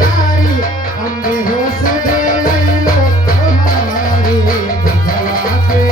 नारी हम बेहोश दे लो हमारी भगवा के।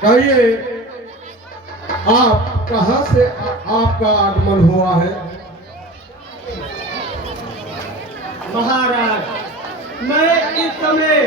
कहिए आप कहां से आपका आगमन हुआ है? महाराज, मैं इस समय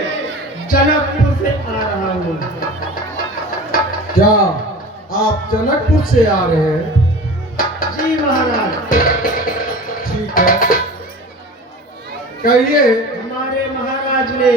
जनकपुर से आ रहा हूँ। क्या आप जनकपुर से आ रहे हैं? जी महाराज। ठीक है, कहिए। हमारे महाराज ने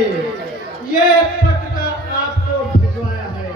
ये पत्र आपको भिजवाया है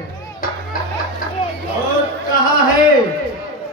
और कहा है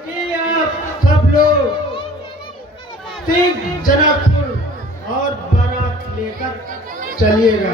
कि आप सब लोग शीघ्र जनकपुर और बारात लेकर चलिएगा।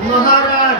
महाराज,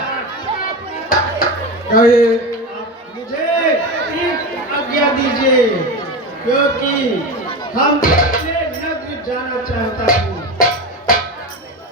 कहिए। मुझे एक आज्ञा दीजिए, क्योंकि हम अपने नगर जाना चाहता हूँ।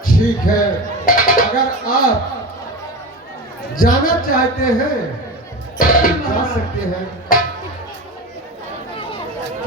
ठीक है, अगर आप जाना चाहते हैं तो जा सकते हैं।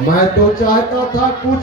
मैं तो चाहता था कुछ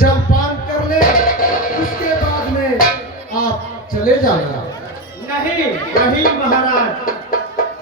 जलपान कर ले, उसके बाद में आप चले जाना। नहीं नहीं महाराज,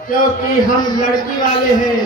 क्योंकि हम लड़की वाले हैं।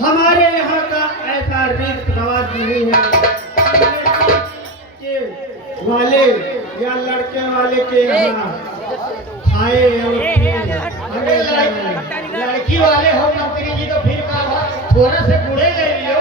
हमारे यहाँ का ऐसा रीत रिवाज नहीं है कि वाले या लड़के वाले के यहाँ खाए और लड़की वाले हो मंत्री जी तो फिर का थोड़े से बूढ़े ले लियो,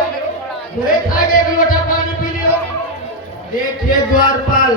बूढ़े खा के एक लोटा पानी पी लियो। देखिए द्वारपाल,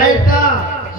ऐसा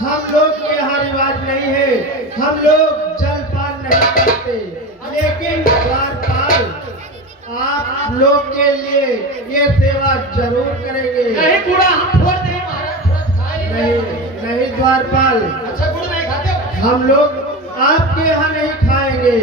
हम लोग के यहाँ रिवाज नहीं है। हम लोग जलपान नहीं करते, लेकिन द्वारपाल आप लोग के लिए ये सेवा जरूर करेंगे। नहीं गुड़ा हम छोड़ दें महाराज, थोड़ा खाए। नहीं नहीं द्वारपाल, अच्छा गुड़ नहीं खाते हो? हम लोग आपके यहाँ नहीं खाएंगे,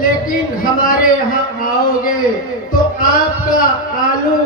लेकिन हमारे यहाँ आओगे तो आपका आलू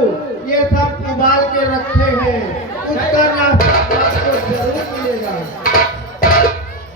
ये सब उबाल के रखे हैं, उसका नाश्ता आपको जरूर मिलेगा।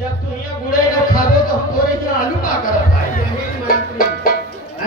जब तू यहाँ गुड़े का खाबो तो हम तोरे जो आलू पा कर खाएंगे। नहीं मंत्री,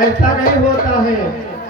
ऐसा नहीं होता है,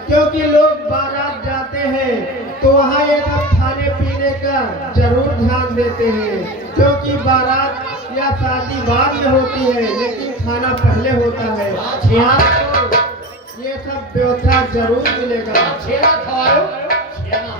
क्योंकि लोग बारात जाते हैं तो वहाँ ये सब खाने पीने का जरूर ध्यान देते हैं, क्योंकि बारात या शादी बाद में होती है, लेकिन खाना पहले होता है। आपको ये सब व्यवस्था जरूर मिलेगा। छेना खवाओ, छेना।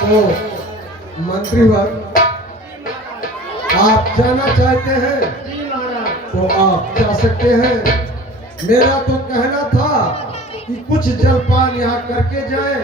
तो मंत्रीवर, आप जाना चाहते हैं जी महाराज। तो आप जा सकते हैं। मेरा तो कहना था कि कुछ जलपान यहाँ करके जाए।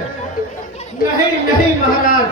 नहीं नहीं महाराज,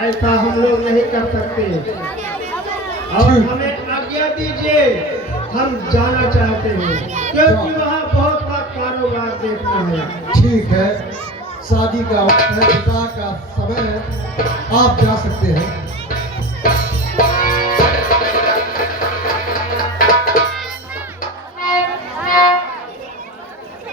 ऐसा हम लोग नहीं कर सकते और हमें आज्ञा दीजिए, हम जाना चाहते हैं, क्योंकि वहाँ बहुत सा कारोबार देखना है। ठीक है, शादी का वक्त है, विवाह का समय है, आप जा सकते हैं।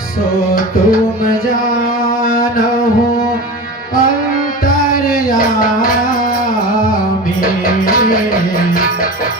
सो तुम जानो अंतर्यामी,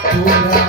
पूरा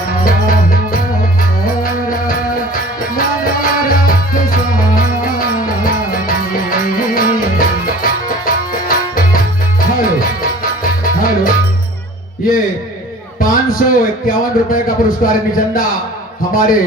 ये 551 रुपए का पुरस्कार निचंदा हमारे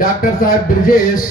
डॉक्टर साहब ब्रजेश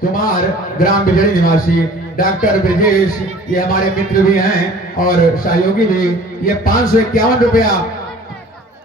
कुमार, ग्राम बिजड़ी निवासी, डॉक्टर ब्रजेश, ये हमारे मित्र भी हैं और सहयोगी भी, ये 551 रुपया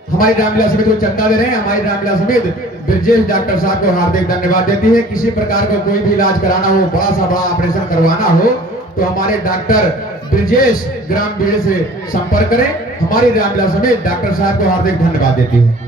हमारी रामलीला समिति को चंदा दे रहे हैं। हमारी रामलीला समिति ब्रजेश डॉक्टर साहब को हार्दिक धन्यवाद देती है। किसी प्रकार का कोई भी इलाज कराना हो, बड़ा सा बड़ा ऑपरेशन करवाना हो, तो हमारे डॉक्टर ब्रजेश ग्राम बीड़े से संपर्क करें। हमारी रामलीला समिति डॉक्टर साहब को हार्दिक धन्यवाद देती है।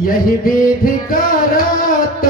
यही विधि करत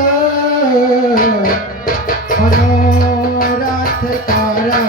मनोरथ करहि,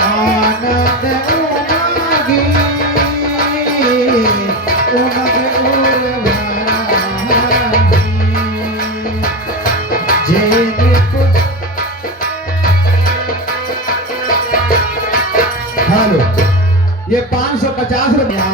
आनंद उमगी उमग उर्वरहि। हेलो, ये 550 रुपया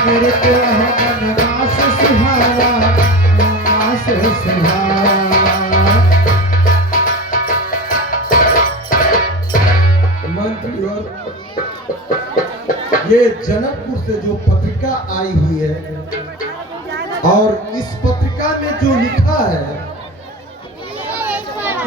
मेरे को मास सुहावा, मास सुहावा। मंत्री और ये जनकपुर से जो पत्रिका आई हुई है और इस पत्रिका में जो लिखा है,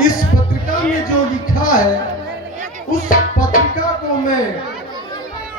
इस पत्रिका में जो लिखा है, उस पत्रिका को मैं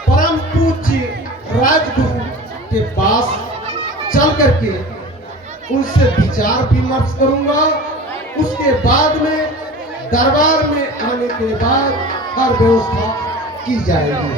परम पूज्य राजगुरु के पास चल करके उनसे विचार विमर्श करूंगा। उसके बाद में दरबार में आने के बाद हर व्यवस्था की जाएगी।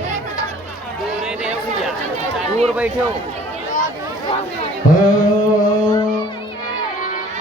दूर बैठे हो।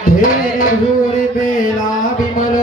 ढेर बेला विमल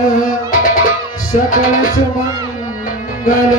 सकल सुमंगल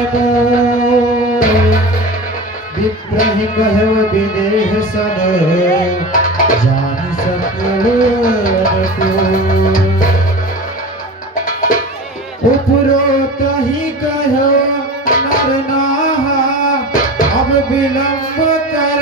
विप्रहि कहव विदेह सन, जान सकल को। उपरोत ही कहो नर नाहा, अब विलंब कर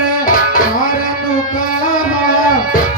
कारण कहा।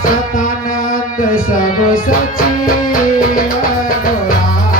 सतानंद सब सची अगुराए,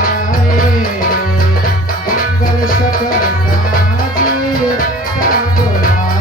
मंगल सकल साजी सगुराए।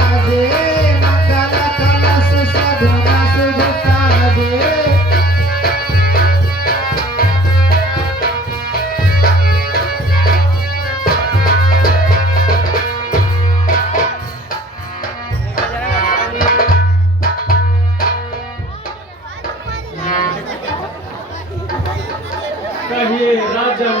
कहिए राजन,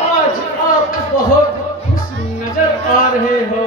आज आप बहुत खुश नजर आ रहे हो,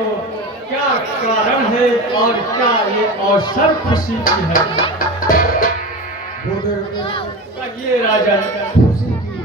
क्या कारण है और क्या ये अवसर खुशी की है? कहिए राजन। खुशी की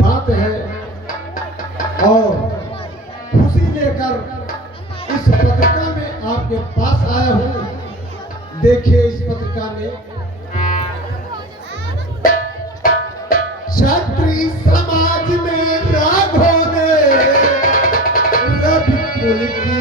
बात है और खुशी लेकर इस पत्रिका में आपके पास आया हूँ। देखिए इस पत्रिका में क्षत्रिय समाज में राघव ने रवि कुल की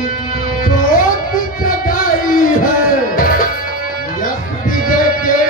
ज्योत जगाई है। यश विजय के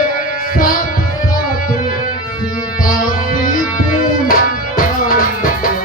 साथ साथ सीता सीतू आई है।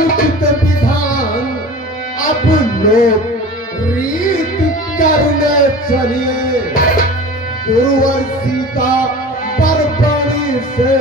उचित विधान अब लोग रीत करने चलिए। गुरुवर सीता बरबरी से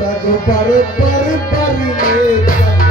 रघुबर पर बरने चलिए।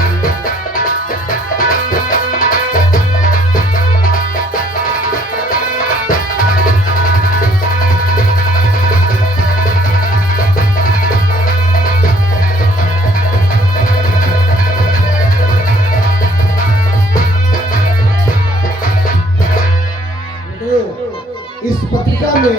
इस पत्रिका में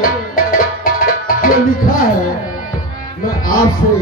आपसे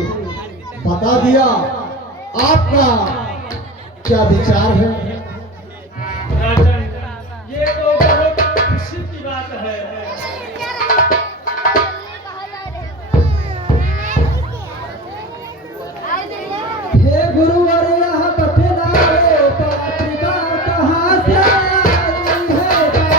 बता दिया। आपका क्या विचार है? राजन, ये तो बहुत खुशी की बात है। हे गुरुवर यह बतलाओ पत्रिका कहाँ से आई है, पत्रिका कहाँ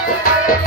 से?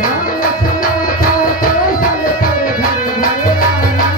लाल समाता कौशल पर घर घर आना।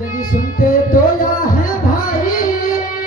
यदि सुनते तो या है भाई,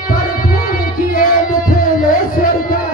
पर पूर्ण किए मिथिलेश्वर का,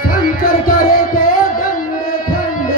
शंकर करे को दंड खंड।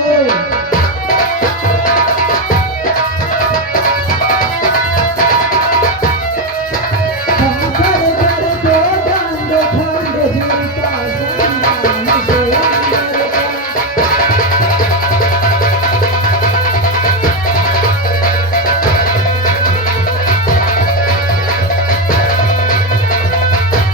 शंकर करे को दंड खंड, जिनका सम्मान से अंदर का।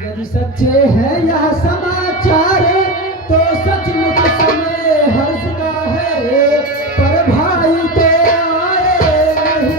यदि सच्चे है यह समाचार, तो सचमुच समय हर्ष का है, पर भाई तो आए नहीं।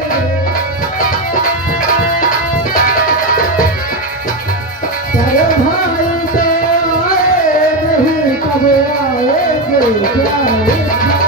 पर भाई तो आए नहीं, कब आएंगे क्या लिखा है?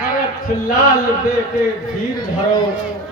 भरत लाल बेटे धीर धरो,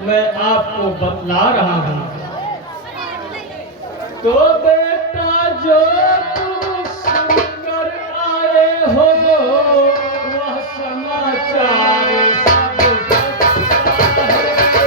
मैं आपको बतला रहा हूँ। तो बेटा जो तुम सुनकर आए हो, वह समाचार सब सच्चा है।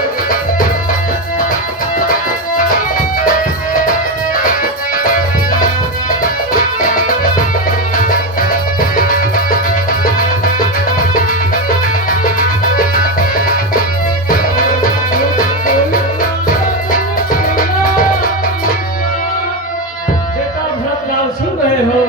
बेटा भरतलाल सुन रहे हो?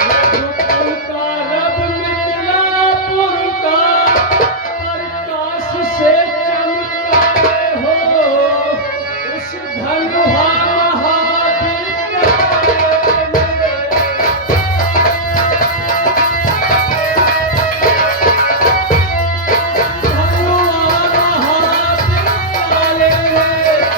रघुकुल का रब मिथिलापुर का, प्रकाश से चमकाए हो, उस धनुहा महाविद्यालय में।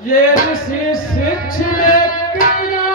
ये ऋषि शिक्ष में कितना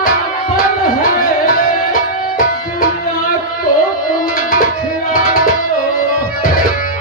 बल है, दुनिया को तुम दिखलाओ,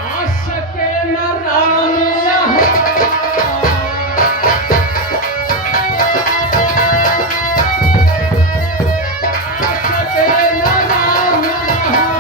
आ सके न राम यहाँ। आ सके न राम यहाँ,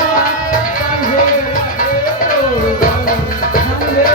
बंधे रहे तो बंधे।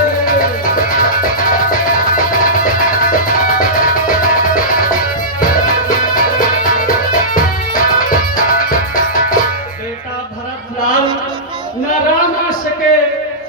न राम आ सके,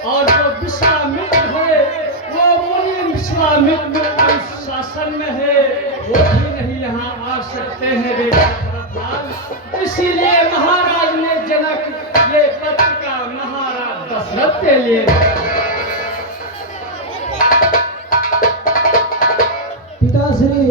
और जो विश्वामित्र है वो मुनि विश्वामित्र शासन में है, वो भी नहीं यहाँ आ सकते हैं बेटा भरतलाल। इसीलिए महाराज ने जनक ये पत्रिका महाराज दशरथ के लिए। पिताश्री,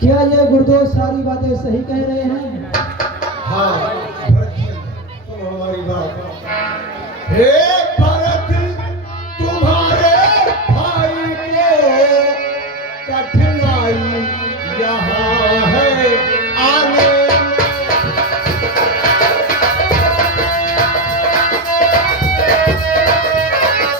क्या ये गुरुदेव सारी बातें सही कह रहे हैं?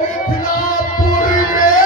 मिथिलापुर में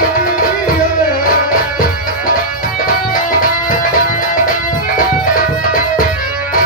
बंदी है।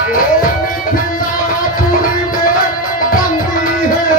ओ मिथिलापुर में बंदी है,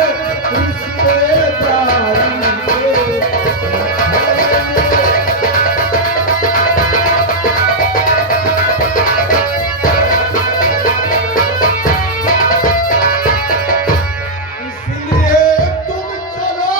रिश्तेदारी में। इसलिए तुम चलो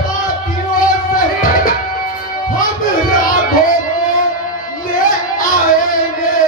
साथियों सहित, हम राघो को ले आएंगे।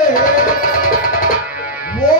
वो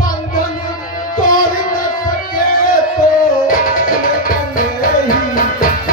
बंधन तोड़ न सके तो लेकर ही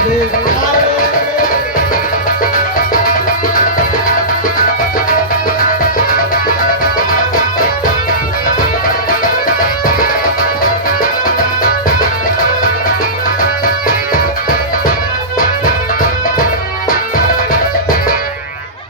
ले आएंगे।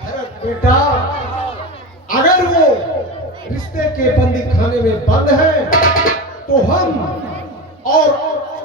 भरत बेटा, अगर वो रिश्ते के बंदी खाने में बंद है तो हम और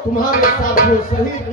तुम्हारे साथियों सहित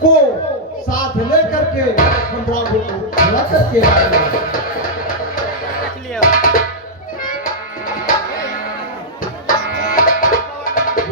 को साथ लेकर के हम राघो को खड़ा करके आएंगे।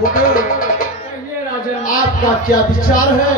गुरुदेव, कहिए राजन। आपका क्या विचार है?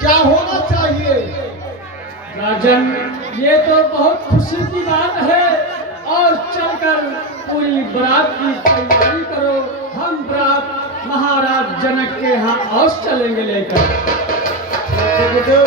क्या होना चाहिए? राजन, ये तो बहुत खुशी की बात है, और चलकर पूरी बारात की तैयारी करो। हम बारात महाराज जनक के यहाँ और चलेंगे लेकर। गुरुदेव,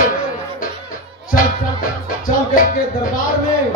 चल करके दरबार में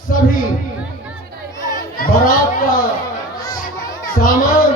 सभी बारात का सामान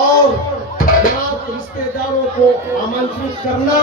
और बारात रिश्तेदारों को आमंत्रित करना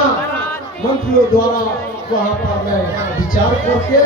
मंत्रियों द्वारा वहां पर मैं विचार करके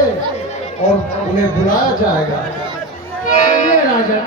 और उन्हें बुलाया जाएगा। चलिए राजन।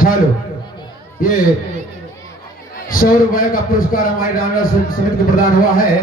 हेलो, ये 100 रुपए का पुरस्कार हमारी रामलीला समिति को प्रदान हुआ है।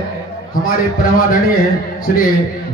हमारे परमादरणीय श्री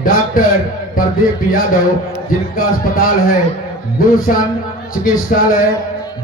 डॉक्टर प्रदीप यादव, जिनका अस्पताल है गुलशन चिकित्सालय,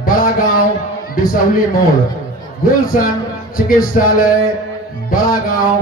बड़ा गांव बिसौली मोड़। गुलशन चिकित्सालय, बड़ा गांव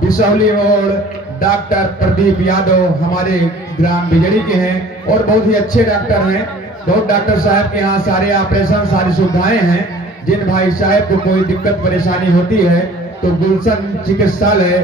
बिसौली मोड़। डॉक्टर प्रदीप यादव हमारे ग्राम बिजड़ी के हैं और बहुत ही अच्छे डॉक्टर हैं। बहुत डॉक्टर साहब के यहाँ सारे ऑपरेशन, सारी सुविधाएं हैं। जिन भाई साहब को कोई दिक्कत परेशानी होती है तो गुलशन चिकित्सालय,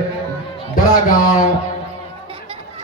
बड़ा गांव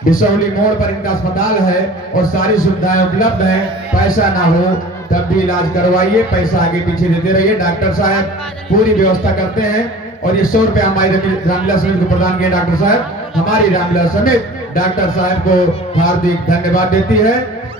बिसौली मोड़ पर इनका अस्पताल है और सारी सुविधाएं उपलब्ध हैं। पैसा ना हो तब भी इलाज करवाइए, पैसा आगे पीछे देते रहिए। डॉक्टर साहब पूरी व्यवस्था करते हैं और ये 100 रुपए हमारी रामलीला समिति को प्रदान किए डॉक्टर साहब। हमारी रामलीला समिति डॉक्टर साहब को हार्दिक धन्यवाद देती है।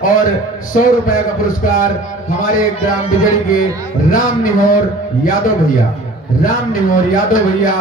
और 100 रुपए का पुरस्कार हमारे ग्राम बिजड़ी के राम निहोर यादव भैया, राम निहोर यादव भैया,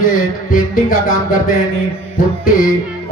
ये पेंटिंग का काम करते हैं, नी पुट्टी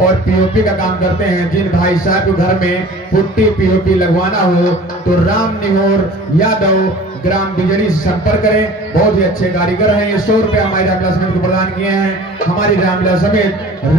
और पीओपी का काम करते हैं। जिन भाई साहब को घर में पुट्टी पीओपी लगवाना हो तो राम निहोर यादव ग्राम बिजड़ी से संपर्क करें। बहुत ही अच्छे कारीगर हैं। ये 100 रुपए हमारी रामलीला समिति को प्रदान किए हैं। हमारी रामलीला समिति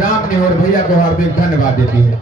राम निहोर भैया को हार्दिक धन्यवाद देती है।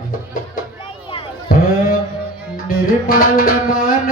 निर्मल मन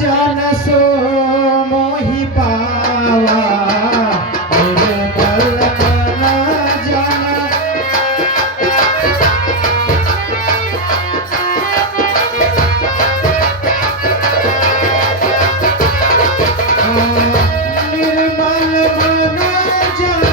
जन सो मोहि पावा, निर्मल मन जन निर्मल मन जन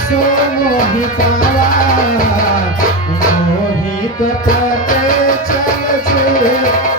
सो मोहि पावा, मोहि कपटे चल छे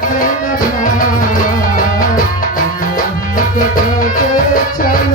मन भावा, मोहि कपटे चल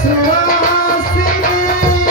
सुहासिनी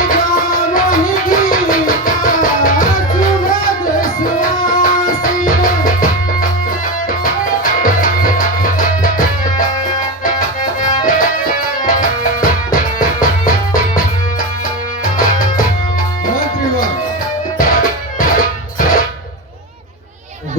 गावहि गीता,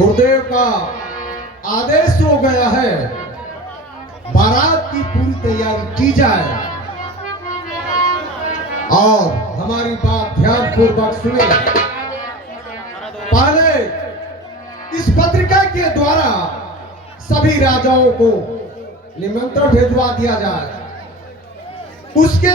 गुरुदेव का आदेश हो गया है, बारात की पूरी तैयारी की जाए। और हमारी बात ध्यान पूर्वक सुने। पहले इस पत्रिका के द्वारा सभी राजाओं को निमंत्रण भेजवा दिया जाए। उसके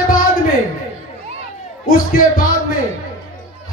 बाद में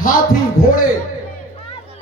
हाथी घोड़े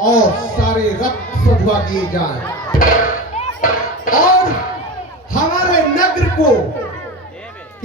और सारे रथ सजवा दिए जाए और हमारे नगर को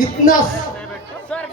इतना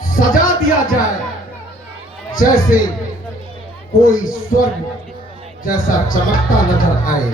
सजा दिया जाए जैसे कोई स्वर्ग जैसा चमकता नजर आए।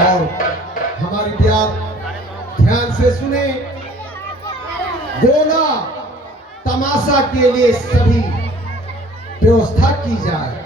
और हमारी बात ध्यान से सुने। गोला तमाशा के लिए सभी व्यवस्था की जाए।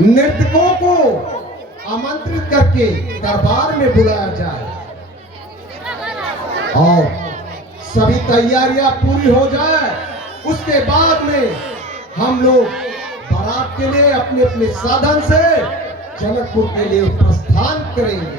नर्तकों को आमंत्रित करके दरबार में बुलाया जाए और सभी तैयारियां पूरी हो जाए। उसके बाद में हम लोग बारात के लिए अपने अपने साधन से जनकपुर के लिए प्रस्थान करेंगे।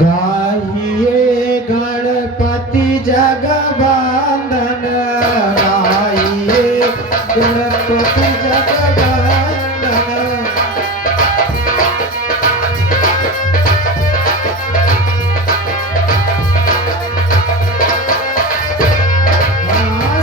गाइए गणपति जगवंदन, गाइए गणपति जगवंदन।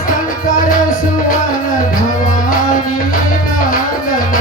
शंकर सुवन भवानी नंदन।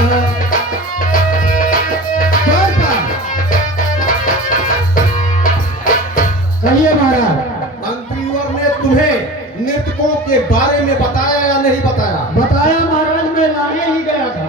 कहिए महाराज, मंत्रीवर ने तुम्हें नृतकों के बारे में बताया या नहीं बताया? बताया महाराज, मैं लाने ही गया था।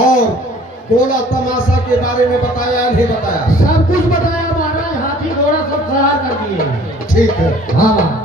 और गोला तमाशा के बारे में बताया या नहीं बताया? सब कुछ बताया महाराज, हाथी घोड़ा सब खड़ा कर दिए। ठीक है। हाँ महाराज।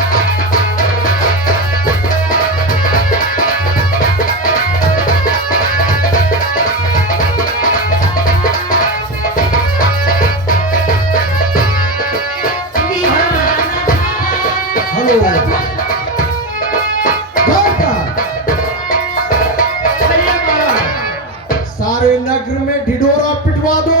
सारे नगर में ढिढोरा पिटवा दो।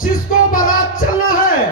जिसको बारात चलना है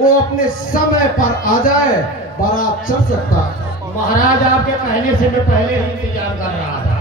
वो अपने समय पर आ जाए, बारात चल सकता है। महाराज आपके कहने से मैं पहले ही इंतजार कर रहा था।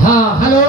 हाँ हेलो,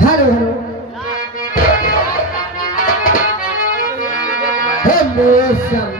हेलो हे मौसम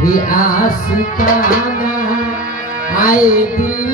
ही आशिकाना आए दिल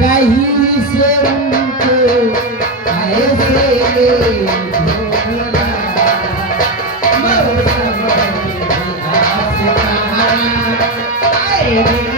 कहीं से उनको ऐसे ढूंढना। मौसम ही आशिकाना आए दिल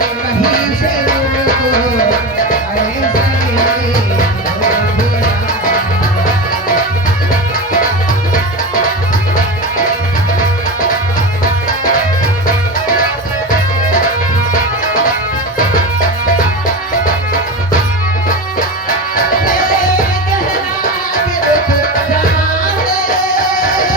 कहीं से उनको ऐसे ढूंढना।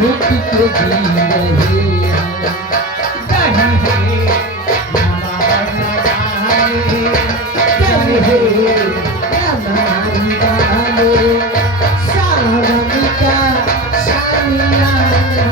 घुट के जी रहे हैं कहीं है हमारी वाले सावन का सामियाना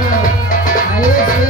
ऐसे